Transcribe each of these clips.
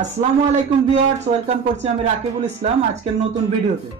আসসালামু আলাইকুম viewers, welcome করছি আমি রাকিবুল ইসলাম আজকের নতুন ভিডিওতে।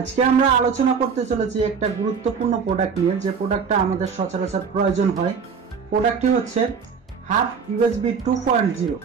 আজকে আমরা আলোচনা করতে চলেছি একটা গুরুত্বপূর্ণ প্রোডাক্ট নিয়ে, যে প্রোডাক্টটা আমাদের সচরাচর প্রয়োজন হয়। প্রোডাক্টটি হচ্ছে হাব ইউএসবি 2.0।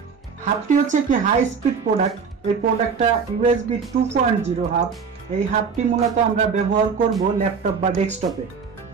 হাবটি হচ্ছে একটি হাই স্পিড প্রোডাক্ট। এই প্রোডাক্টটা ইউএসবি 2.0 হাব। এই হাবটি মূলত আমরা ব্যবহার করব ল্যাপটপ বা ডেস্কটপে।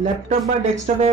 ল্যাপটপ বা ডেস্কটপে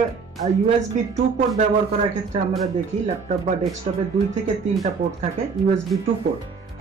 ইউএসবি 2 পোর্ট ব্যবহার করার ক্ষেত্রে আমরা দেখি ল্যাপটপ বা ডেস্কটপে 2 থেকে 3টা পোর্ট থাকে ইউএসবি 2 পোর্ট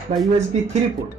বা ইউএসবি 3 পোর্ট।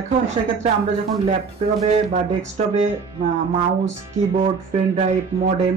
এখন সেক্ষেত্রে আমরা যখন ল্যাপটপে বা ডেস্কটপে mouse, keyboard, pen drive, modem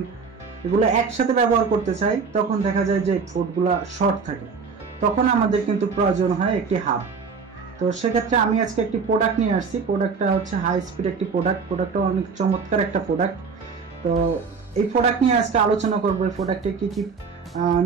এগুলো একসাথে ব্যবহার করতে চাই, তখন দেখা যায় যে পোর্টগুলো শর্ট থাকে। তখন আমাদের কিন্তু প্রয়োজন হয় একটি হাব। তো সেক্ষেত্রে আমি আজকে একটি প্রোডাক্ট নিয়ে আসছি। প্রোডাক্টটা হচ্ছে হাই স্পিড একটি প্রোডাক্টটা অনেক চমৎকার একটা প্রোডাক্ট। তো এই প্রোডাক্ট নিয়ে আজকে আলোচনা করবো। এই প্রোডাক্টে কি কি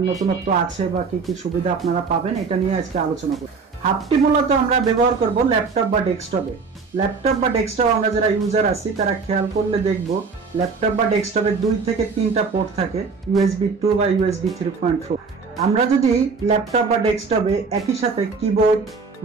নতুনত্ব আছে বা কি কি সুবিধা আপনারা পাবেন, এটা নিয়ে আজকে আলোচনা করব। হাবটি মূলত আমরা ব্যবহার করব ল্যাপটপ বা ডেস্কটপে। ল্যাপটপ বা ডেস্কটপ আমরা যারা ইউজার আছি তারা খেয়াল করলে দেখবো ল্যাপটপ বা ডেস্কটপে 2 থেকে 3টা পোর্ট থাকে ইউএসবি 2 বা ইউএসবি 3.4। আমরা যদি ল্যাপটপ বা ডেস্কটপে একই সাথে keyboard,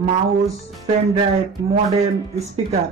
mouse, pen drive, modem, speaker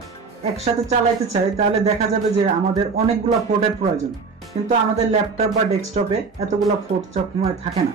একসাথে চালাইতে চাই, তাহলে দেখা যাবে যে আমাদের অনেকগুলো পোর্টের প্রয়োজন, কিন্তু আমাদের ল্যাপটপ বা ডেস্কটপে এতগুলো পোর্ট সবসময় থাকে না।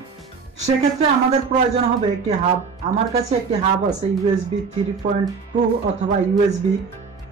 সেক্ষেত্রে আমাদের প্রয়োজন হবে একটি হাব। আমার কাছে একটি হাব আছে ইউএসবি 3.2 অথবা ইউএসবি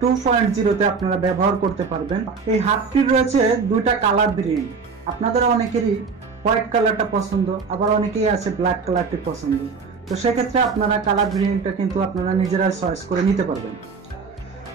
2.0 আপনারা ব্যবহার করতে পারবেন। এই হাবটির রয়েছে 2টা কালার ভেরিয়েন্ট। আপনাদের অনেকেরই হোয়াইট কালারটা পছন্দ, আবার অনেকেই আছে ব্ল্যাক কালারটি পছন্দ। তো সেক্ষেত্রে আপনারা কালার ভেরিয়েন্টটা কিন্তু আপনারা নিজেরা চয়েস করে নিতে পারবেন।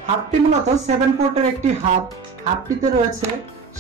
হাবটি মূলত 7 পোর্টের একটি হাব। হাবটিতে রয়েছে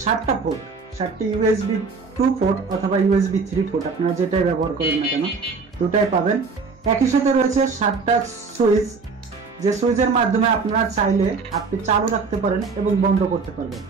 7টা পোর্ট, 7টি ইউএসবি 2 পোর্ট অথবা ইউএসবি 3 পোর্ট, আপনারা যেটাই ব্যবহার করেন না কেন দুটাই পাবেন। একই সাথে রয়েছে 7টা সুইচ, যে সুইচের মাধ্যমে আপনারা চাইলে হাবটি চালু রাখতে পারেন এবং বন্ধ করতে পারবেন।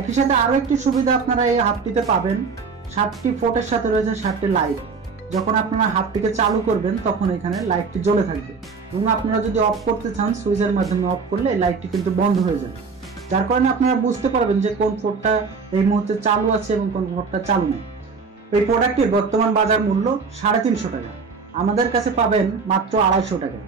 একই সাথে আরো একটি সুবিধা আপনারা এই হাবটিতে পাবেন, 7টি পোর্টের সাথে রয়েছে 7টি লাইট। যখন আপনারা হাবটিকে চালু করবেন তখন এখানে লাইটটি জ্বলে থাকবে, এবং আপনারা যদি অফ করতে চান সুইচের মাধ্যমে অফ করলে লাইটটি কিন্তু বন্ধ হয়ে যাবে। যার কারণে আপনারা বুঝতে পারবেন যে কোন পোর্টটা এই মুহূর্তে চালু আছে এবং কোন পোর্টটা চালু নেই। এই প্রোডাক্টটির বর্তমান বাজার মূল্য 350 টাকা, আমাদের কাছে পাবেন মাত্র 250 টাকা।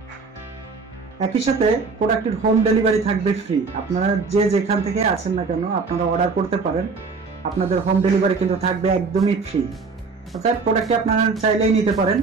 একই সাথে প্রোডাক্টটির হোম ডেলিভারি থাকবে ফ্রি। আপনারা যে যেখান থেকে আছেন না কেন আপনারা অর্ডার করতে পারেন, আপনাদের হোম ডেলিভারি কিন্তু থাকবে একদমই ফ্রি। অর্থাৎ প্রোডাক্টটি আপনারা চাইলেই নিতে পারেন।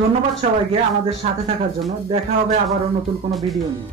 ধন্যবাদ সবাইকে আমাদের সাথে থাকার জন্য। দেখা হবে আবারও নতুন কোনো ভিডিও নিয়ে।